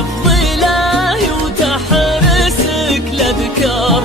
حفظ إلهي وتحرسك الأذكار،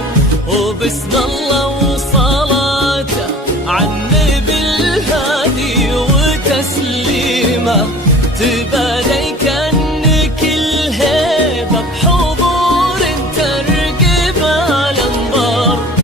وبسم الله وصلاته عالنبي الهادي وتسليمه تبارك